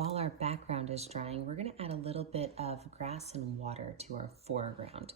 while our background is drying, we're going to add a little bit of grass and water to our foreground.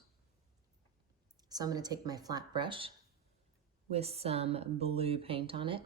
So I'm going to take my flat brush with some blue paint on it,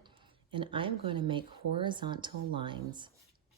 and I'm going to make horizontal lines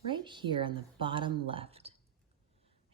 right here on the bottom left.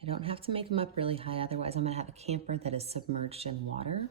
I don't have to make them up really high, otherwise I'm going to have a camper that is submerged in water.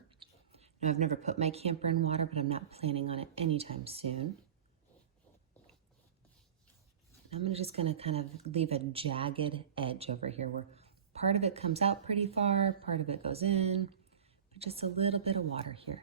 Now, I've never put my camper in water, but I'm not planning on it anytime soon. I'm just going to kind of leave a jagged edge over here where part of it comes out pretty far, part of it goes in, but just a little bit of water here.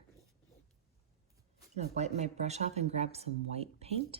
I'm going to wipe my brush off and grab some white paint.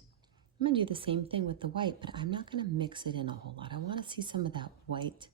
I'm going to do the same thing with the white, but I'm not going to mix it in a whole lot. I want to see some of that white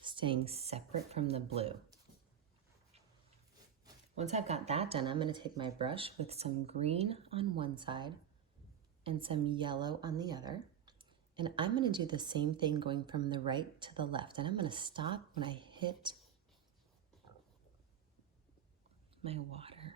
staying separate from the blue. Once I've got that done, I'm going to take my brush with some green on one side and some yellow on the other. And I'm going to do the same thing going from the right to the left. And I'm going to stop when I hit my water.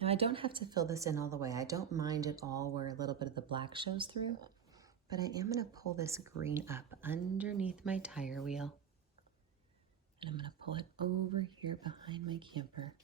Now I don't have to fill this in all the way. I don't mind at all where a little bit of the black shows through, but I am going to pull this green up underneath my tire wheel. And I'm going to pull it over here behind my camper.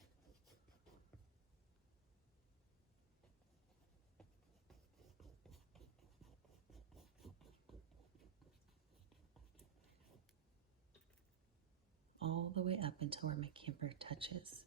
All the way up until where my camper touches.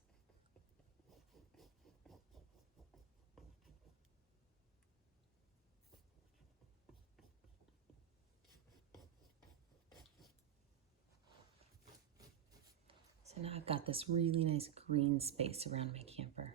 So now I've got this really nice green space around my camper.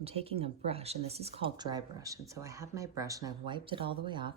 I'm taking a brush, and this is called dry brush. And so I have my brush and I've wiped it all the way off.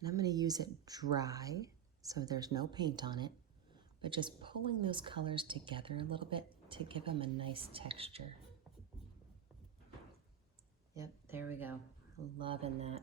And I'm going to use it dry, so there's no paint on it, but just pulling those colors together a little bit to give them a nice texture. Yep, there we go. Loving that.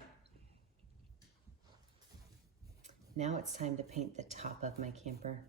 Now it's time to paint the top of my camper.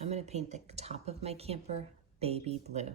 I'm going to paint the top of my camper baby blue.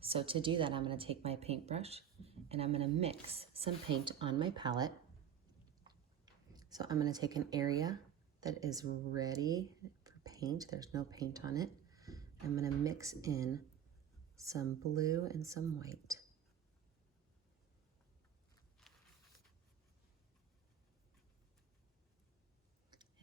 So to do that, I'm going to take my paintbrush and I'm going to mix some paint on my palette. So I'm going to take an area that is ready for paint. There's no paint on it. I'm going to mix in some blue and some white.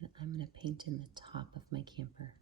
And I'm going to paint in the top of my camper.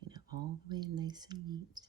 Paint it all the way nice and neat.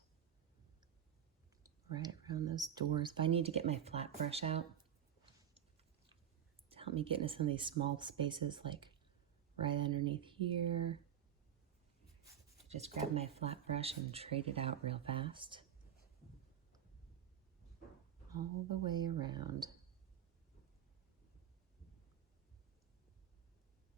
Right around those doors. If I need to get my flat brush out to help me get into some of these small spaces, like right underneath here, just grab my flat brush and trade it out real fast. All the way around.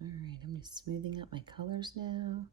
All right, I'm just smoothing out my colors now.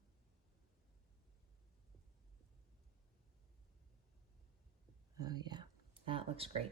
Oh yeah, that looks great.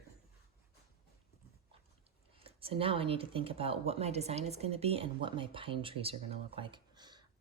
So now I need to think about what my design is going to be and what my pine trees are going to look like.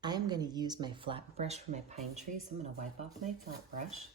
I'm going to use my flat brush for my pine trees. I'm going to wipe off my flat brush.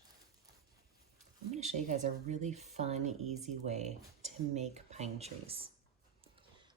I'm going to show you guys a really fun, easy way to make pine trees.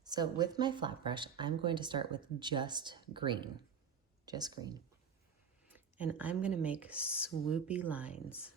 So with my flat brush, I'm going to start with just green. And I'm going to make swoopy lines.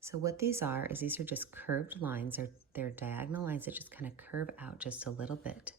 So what these are just curved lines. They're diagonal lines that just kind of curve out just a little bit.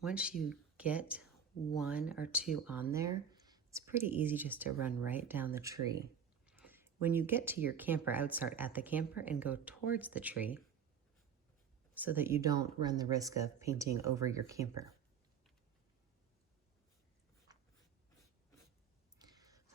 Once you get one or two on there, it's pretty easy just to run right down the tree. When you get to your camper, I would start at the camper and go towards the tree so that you don't run the risk of painting over your camper.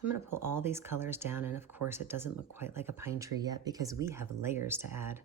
I'm going to pull all these colors down, and of course it doesn't look quite like a pine tree yet because we have layers to add.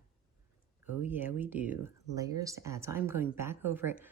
Oh yeah, we do. Layers to add. So I'm going back over it,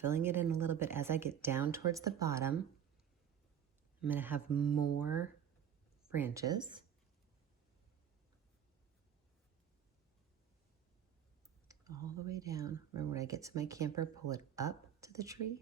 filling it in a little bit as I get down towards the bottom. I'm going to have more branches. All the way down. Remember, when I get to my camper, pull it up to the tree.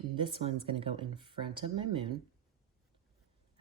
And this one's going to go in front of my moon.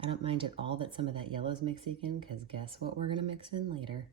I don't mind at all that some of that yellow is mixing in, because guess what we're going to mix in later?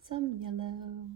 Some yellow.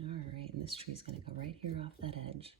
All right, and this tree's going to go right here off that edge.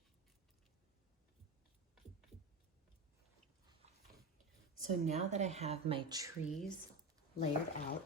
So now that I have my trees layered out,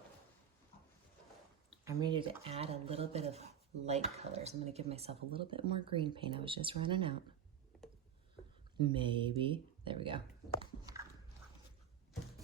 I'm ready to add a little bit of light colors. I'm going to give myself a little bit more green paint. I was just running out. Maybe. There we go.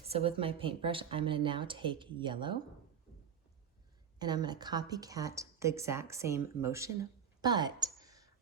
So with my paintbrush, I'm going to now take yellow, and I'm going to copycat the exact same motion, but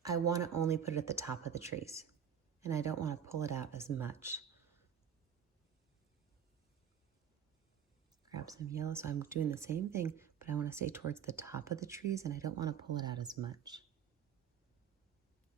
I want to only put it at the top of the trees, and I don't want to pull it out as much. Grab some yellow, so I'm doing the same thing, but I want to stay towards the top of the trees, and I don't want to pull it out as much.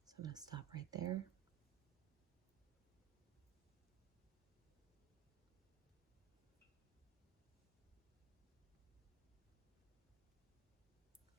So I'm going to stop right there.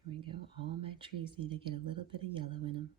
Here we go. All my trees need to get a little bit of yellow in them.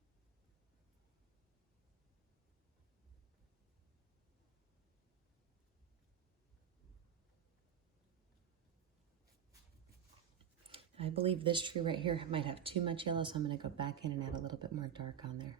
I believe this tree right here might have too much yellow, so I'm going to go back in and add a little bit more dark on there.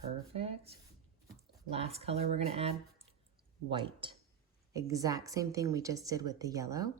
Perfect. Last color we're going to add, white. Exact same thing we just did with the yellow.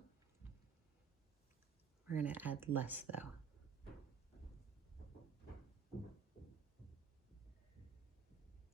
We're going to add less though.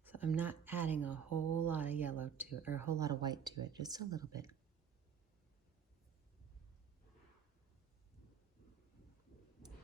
So I'm not adding a whole lot of yellow to it, or a whole lot of white to it, just a little bit.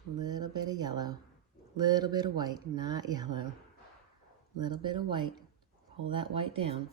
Little bit of yellow, little bit of white, not yellow. Little bit of white, pull that white down.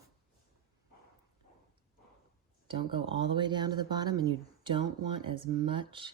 Don't go all the way down to the bottom, and you don't want as much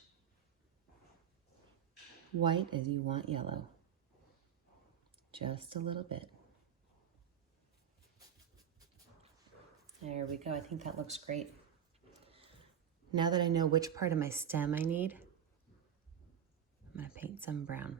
white as you want yellow. Just a little bit. There we go. I think that looks great. Now that I know which part of my stem I need, I'm going to paint some brown.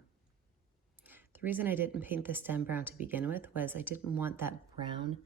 The reason I didn't paint the stem brown to begin with was I didn't want that brown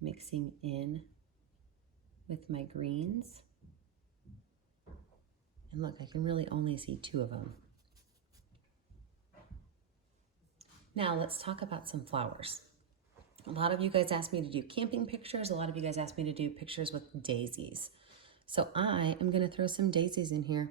mixing in with my greens. And look, I can really only see two of them. Now let's talk about some flowers. A lot of you guys asked me to do camping pictures. A lot of you guys asked me to do pictures with daisies. So I am going to throw some daisies in here.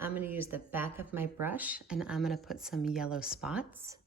I'm going to use the back of my brush, and I'm going to put some yellow spots.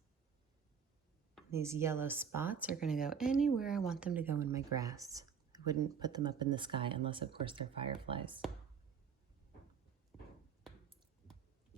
These yellow spots are going to go anywhere I want them to go in my grass. I wouldn't put them up in the sky unless, of course, they're fireflies.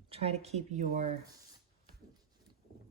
Try to keep your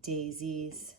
daisies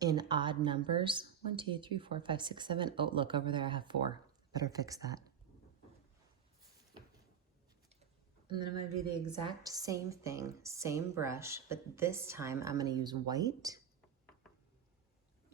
in odd numbers. 1, 2, 3, 4, 5, 6, 7. Oh, look, over there I have 4. Better fix that. And then I'm going to do the exact same thing, same brush, but this time I'm going to use white.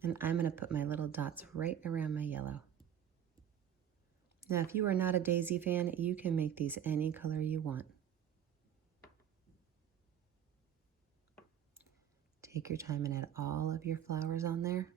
And I'm going to put my little dots right around my yellow. Now, if you are not a daisy fan, you can make these any color you want. Take your time and add all of your flowers on there.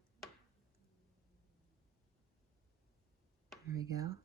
There we go.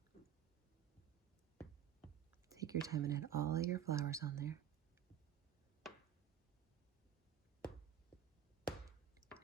Take your time and add all of your flowers on there.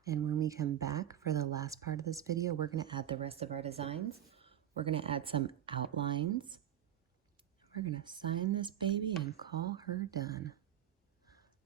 And when we come back for the last part of this video, we're going to add the rest of our designs. We're going to add some outlines. We're gonna sign this baby and call her done.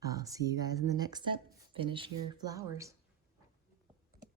I'll see you guys in the next step. Finish your flowers.